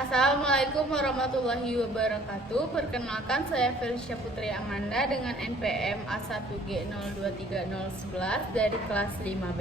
Assalamualaikum warahmatullahi wabarakatuh. Perkenalkan, saya Felicia Putri Amanda dengan NPM A1G023011 dari kelas 5B.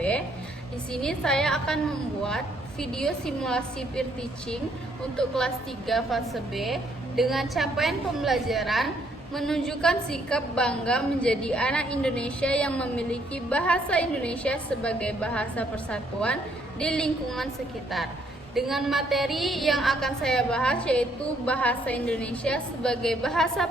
Di sini saya akan membuat video simulasi peer teaching untuk kelas 3 fase B dengan capaian pembelajaran menunjukkan sikap bangga menjadi anak Indonesia yang memiliki bahasa Indonesia sebagai bahasa persatuan di lingkungan sekitar. Dengan materi yang akan saya bahas yaitu bahasa Indonesia sebagai bahasa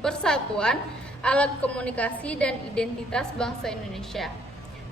persatuan, alat komunikasi dan identitas bangsa Indonesia.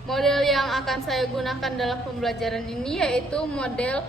Model yang akan saya gunakan dalam pembelajaran ini yaitu model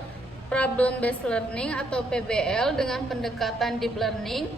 Problem Based Learning atau PBL dengan pendekatan Deep Learning,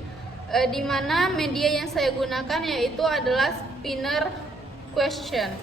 di mana media yang saya gunakan yaitu adalah Spinner Question.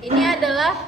Ini adalah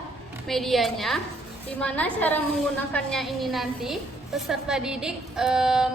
medianya, di mana cara menggunakannya ini nanti peserta didik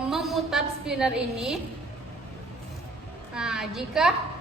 memutar spinner ini. Nah, jika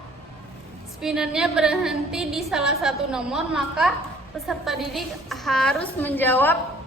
spinnernya berhenti di salah satu nomor, maka peserta didik harus menjawab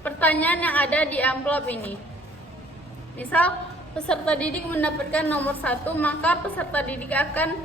pertanyaan yang ada di amplop ini. Misal peserta didik mendapatkan nomor 1, maka peserta didik akan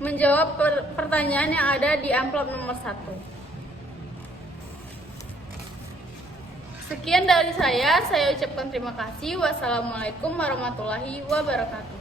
menjawab pertanyaan yang ada di amplop nomor 1. Sekian dari saya ucapkan terima kasih. Wassalamualaikum warahmatullahi wabarakatuh.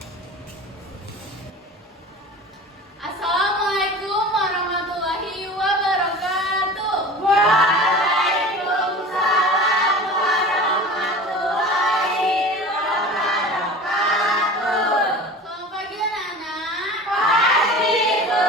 Assalamualaikum warahmatullahi wabarakatuh. Waalaikumsalam warahmatullahi wabarakatuh. Selamat pagi anak-anak. Pagi, Bu.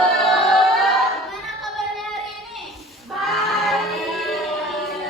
Gimana kabarnya hari ini? Baik.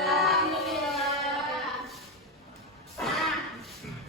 Alhamdulillah. Nah,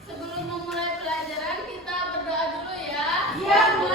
sebelum memulai pelajaran kita berdoa dulu ya. Iya, Bu.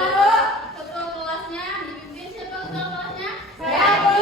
Ketua kelasnya dipimpin siapa ketua kelasnya? Saya, Bu.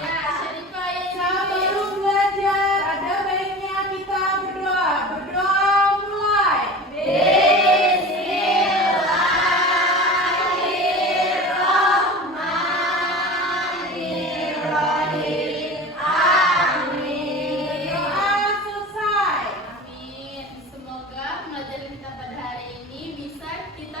Ya, Syarifah ya. Sebelum belajar, ada baiknya kita berdoa. Berdoa mulai. Bismillahirrahmanirrahim. Amin. Doa selesai. Amin. Semoga pelajaran kita pada hari ini bisa kita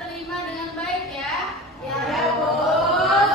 terima dengan baik ya. Ya, Bu.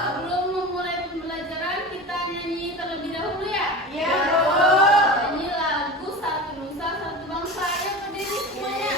Sebelum memulai pembelajaran kita nyanyi terlebih dahulu ya. Ya, Bu. Nyanyi lagu Satu Nusa Satu Bangsa. Ayo berdiri semuanya.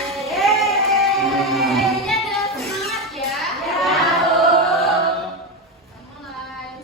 Nyanyinya dengan semangat ya. Ya, Bu. Mulai.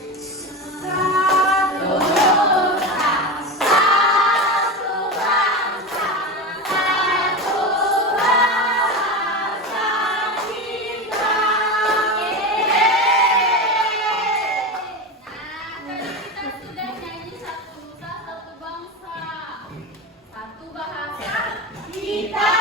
Nah, tadi kita sudah nyanyi Satu Nusa Satu Bangsa, satu bahasa. Kita.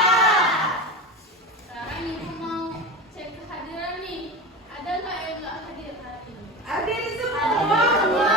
Sekarang ibu mau cek kehadiran nih. Ada nggak yang nggak hadir hari ini? Hadir semua,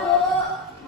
Bu.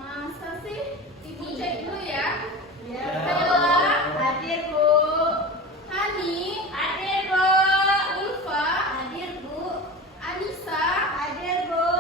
Masa sih? Ibu cek dulu ya. Ya, Bella, hadir, Bu. Hani, Hadir, Bu. Ulfa, Hadir, Bu. Anissa, Hadir, Bu.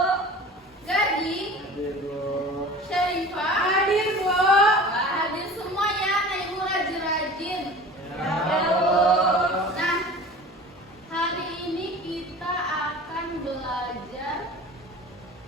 Gading, Syarifah. Hadir, Bu. Wah, hadir semua ya. Nah, ibu rajin-rajin. Ya, Bu. Nah, hari ini kita akan belajar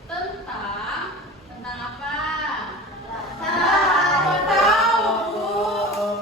tentang apa? Apa tahu, Bu?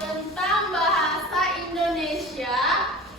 Tentang bahasa Indonesia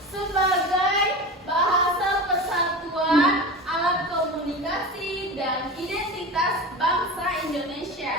sebagai bahasa persatuan, alat komunikasi dan identitas bangsa Indonesia.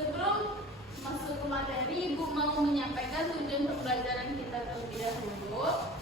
Sebelum masuk ke materi, Ibu mau menyampaikan tujuan pembelajaran kita terlebih dahulu.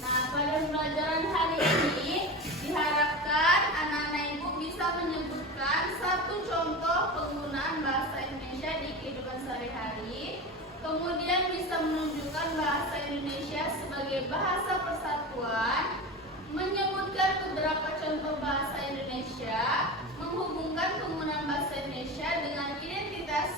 Nah, pada pembelajaran hari ini diharapkan anak-anak Ibu bisa menyebutkan satu contoh penggunaan bahasa Indonesia di kehidupan sehari-hari, kemudian bisa menunjukkan bahasa Indonesia sebagai bahasa persatuan, menyebutkan beberapa contoh bahasa Indonesia, menghubungkan penggunaan bahasa Indonesia dengan identitas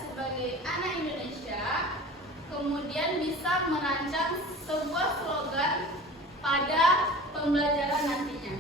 sebagai anak Indonesia, kemudian bisa merancang sebuah slogan pada pembelajaran nantinya.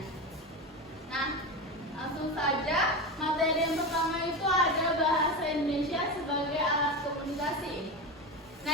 Nah, langsung saja materi yang pertama itu ada bahasa Indonesia sebagai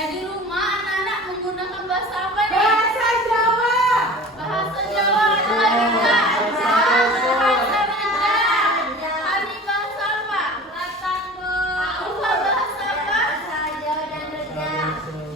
Nah, di rumah anak-anak menggunakan bahasa apa nih? Bahasa Jawa. Bahasa Jawa ada lagi nggak? Bahasa Minang. Hani bahasa apa? Selatan, Bu. Alfa bahasa apa? Bahasa Jawa dan Raja.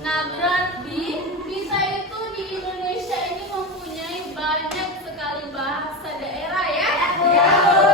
Nah, berarti kita itu di Indonesia ini mempunyai banyak sekali bahasa daerah ya? Ya, Bu.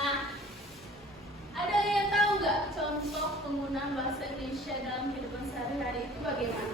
Nah, ada yang tahu nggak contoh penggunaan bahasa Indonesia dalam kehidupan sehari-hari itu bagaimana?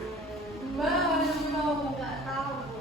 Nggak tahu, Bu.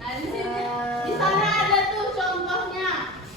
Nah, di sana ada tuh contohnya.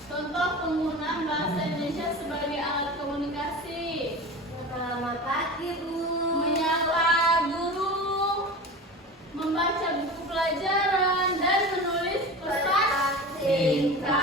Contoh penggunaan bahasa Indonesia sebagai alat komunikasi. Selamat pagi, Bu. Menyapa guru, membaca buku pelajaran, dan menulis pesan singkat.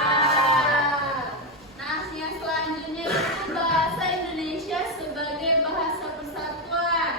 Nah, yang selanjutnya itu bahasa Indonesia sebagai bahasa persatuan.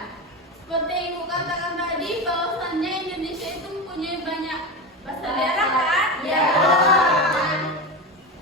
Seperti yang Ibu katakan tadi, bahwasannya Indonesia itu mempunyai banyak bahasa daerah kan? Ya.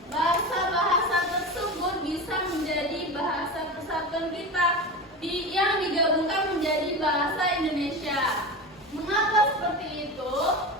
Bahasa-bahasa tersebut bisa menjadi bahasa persatuan kita yang digabungkan menjadi bahasa Indonesia. Mengapa seperti itu?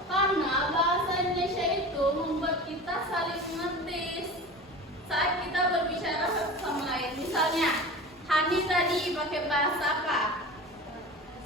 Karena bahasa Indonesia itu membuat kita saling mengerti saat kita berbicara satu sama lain. Misalnya, Hani tadi pakai bahasa apa?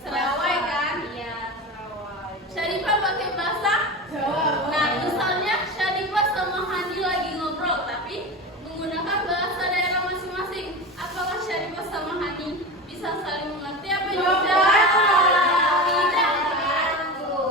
Serawai kan? Iya, Serawai. Syarifah pakai bahasa? Jawa. Nah, misalnya Syarifah sama Hani lagi ngobrol tapi menggunakan bahasa daerah masing-masing. Apakah Syarifah sama Hani bisa saling mengerti apa tidak? Tidak kan?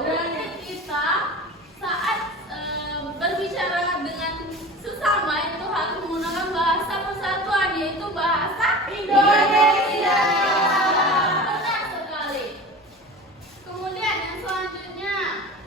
Berarti kita saat berbicara dengan sesama itu harus menggunakan bahasa persatuan, yaitu bahasa Indonesia. Benar sekali. Kemudian yang selanjutnya,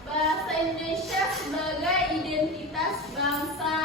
bahasa Indonesia sebagai identitas bangsa.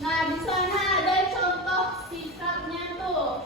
Nah, di sana ada contoh sikapnya tuh.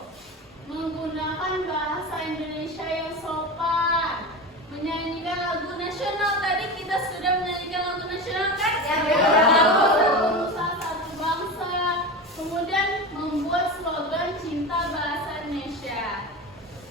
Menggunakan bahasa Indonesia yang sopan. Menyanyikan lagu nasional. Tadi kita sudah menyanyikan lagu nasional kan? Ya. Lagu Berusaha Satu Bangsa. Kemudian membuat slogan cinta bahasa Indonesia.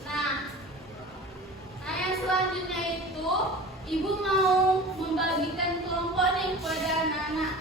Nah, yang selanjutnya itu Ibu mau membagikan kelompok nih kepada anak-anak.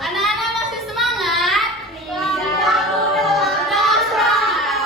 Anak-anak masih semangat? Tidak, Bu. Tidak semangat.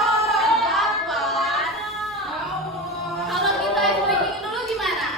Dapat. Kalau kita ice breaking dulu gimana?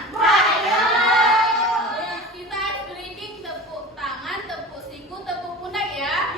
Kita ice breaking tepuk tangan, tepuk siku, tepuk pundak ya.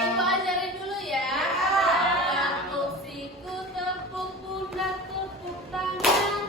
Ibu ajarin dulu ya. Tepuk siku, tepuk pundak, tepuk tangan.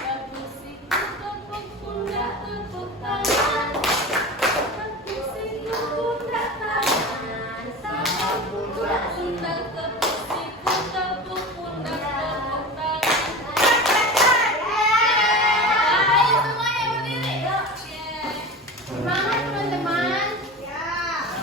Tepuk siku, tepuk pundak, tepuk tangan. Tepuk siku, pundak, tangan. Tepuk pundak, tepuk siku, tepuk pundak, tepuk tangan. Ayo semuanya berdiri. Semangat teman-teman.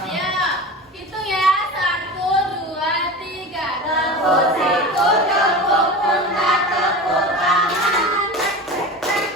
Ya, hitung ya. 1, 2, 3. Tepuk siku, tepuk pundak, tepuk tangan.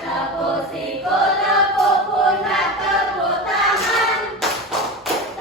Tepuk siku, tepuk pundak, tepuk tangan.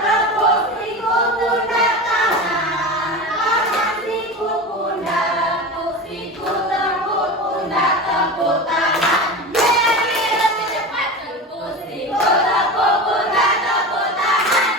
Tepuk siku, pundak, tangan. Angkat siku, pundak. Tepuk siku, tepuk pundak, tepuk tangan. Lebih cepat. Tepuk siku, Tepuk pundak, tepuk tangan.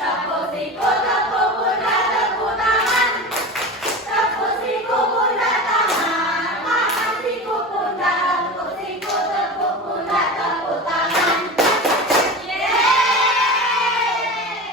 Tepuk siku, tepuk pundak, tepuk tangan. Tepuk siku, pundak, tangan. Angkat siku, pundak. Tepuk siku, tepuk pundak, tepuk tangan.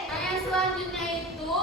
Nah, yang selanjutnya itu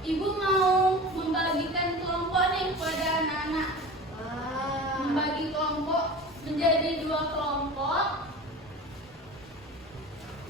Ibu mau membagikan kelompok nih kepada anak-anak. Membagi kelompok menjadi 2 kelompok.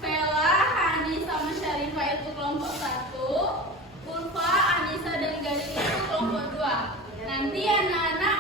Vela, Hani sama Syarifah itu kelompok 1. Ulfa, Anissa dan Gading itu kelompok 2. Nanti anak-anak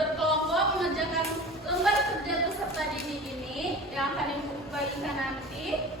berkelompok mengerjakan lembar kerja peserta didik ini yang akan Ibu bagikan nanti.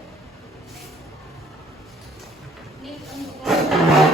Ini untuk kelompok.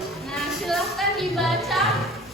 Nah, silahkan dibaca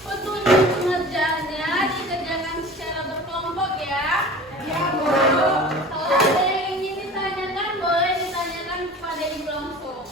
petunjuk pengerjaannya, dikerjakan secara berkelompok ya. Ya, Bu. Kalau ada yang ingin ditanyakan, boleh ditanyakan kepada Ibu langsung.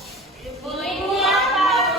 Ini apa,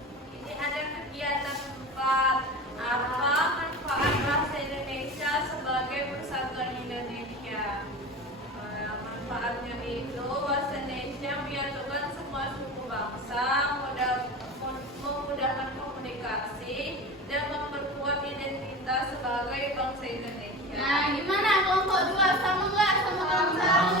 bangsa Indonesia. Nah, gimana kelompok 2 sama nggak sama kelompok 1?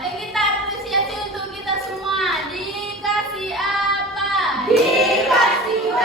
Ayo kita apresiasi untuk kita semua. Dikasih apa? Dikasih W,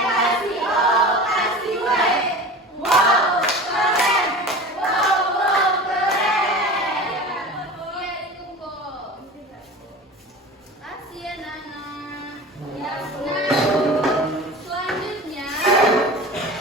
kasih O, kasih W. Wow, keren. Wow, keren. Iya, dikumpul. Kasih ya, Nana. Nah, selanjutnya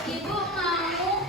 Ibu mau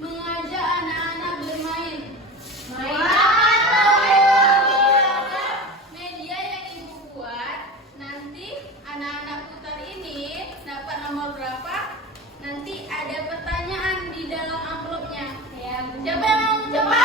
mengajak anak-anak bermain. Main apa tuh? Media yang Ibu buat. Nanti anak-anak putar ini dapat nomor berapa? Nanti ada pertanyaan di dalam amplopnya. Siapa yang mau mencoba?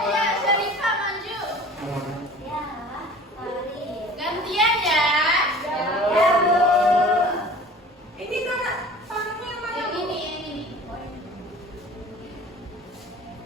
Ayo, Syarifah maju. Gantian ya. Ini mana? Tangannya mana? Yang ini.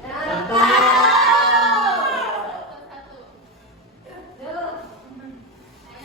Satu.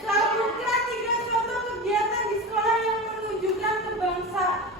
Sebutkan 3 contoh kegiatan di sekolah yang menunjukkan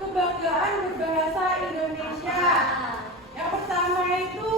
kebanggaan berbahasa Indonesia. Yang pertama itu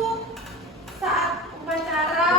saat upacara.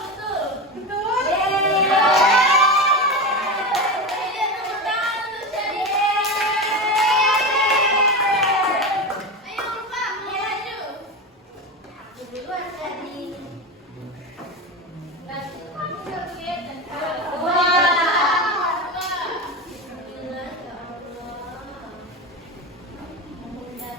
Betul. Betul? Ayo tepuk tangan untuk Syarifah. Ayo Ulfa, mau maju.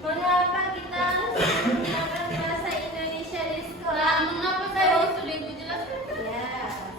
Mengapa kita harus menggunakan bahasa Indonesia di sekolah? Nah, mengapa tadi sudah Ibu jelaskan? Ya,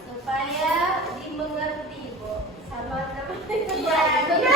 supaya dimengerti, Bu. Sama teman-teman. Iya, betul.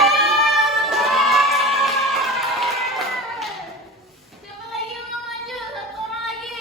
Siapa lagi yang mau maju? Satu orang lagi.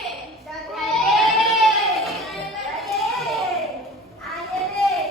Ayo deh.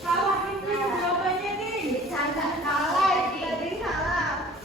Salah itu jawabannya nih. Disangka salah, tadi salah.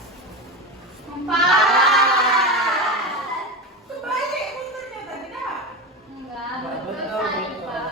4. Kebalik munturnya tadi dah. Enggak, Betul, betul Syarifah.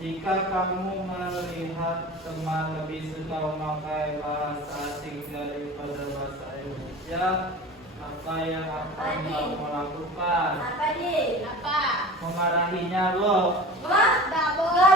Jika kamu melihat teman lebih suka memakai bahasa asing daripada bahasa Indonesia, apa yang akan kamu lakukan? Apa nih? Apa? Memarahinya loh. Wah, nggak boleh.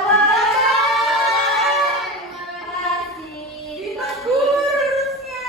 Kasih. Ditegur harusnya.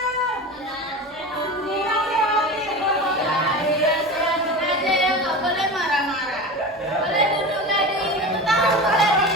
Aja ya, nggak boleh marah-marah. Boleh duduk nggak di tepuk tangan boleh di.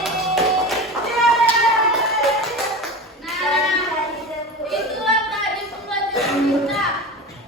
Nah, itulah tadi pembelajaran kita.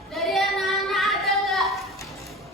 Dari anak-anak ada nggak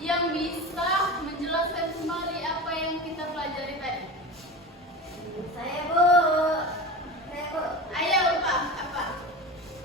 yang bisa menjelaskan kembali apa yang kita pelajari tadi? Saya Bu. Ayo Pak, apa?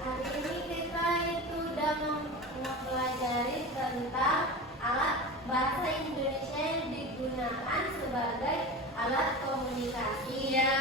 Hari ini kita itu udah mempelajari tentang alat bahasa Indonesia yang digunakan sebagai alat komunikasi. Iya,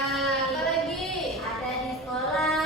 apa lagi? Ada di sekolah,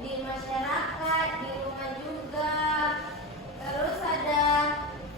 di masyarakat, di rumah juga. Terus ada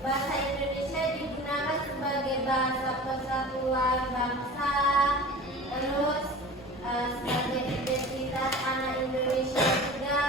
bahasa Indonesia digunakan sebagai bahasa persatuan bangsa. Terus sebagai identitas anak Indonesia juga,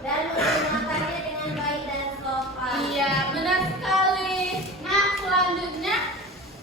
dan menggunakannya dengan baik dan sopan. Iya, benar sekali. Nah, selanjutnya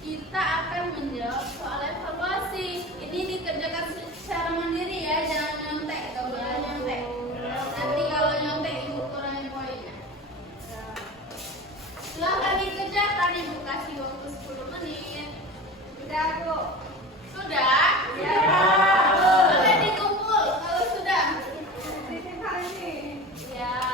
kita akan menjawab soal evaluasi. Ini dikerjakan secara mandiri ya, jangan nyontek. Gak boleh nyontek. Nanti kalau nyontek Ibu kurangin poinnya. Silahkan dikerjakan, Ibu kasih waktu 10 menit. Udah, Bu. Sudah? Ya.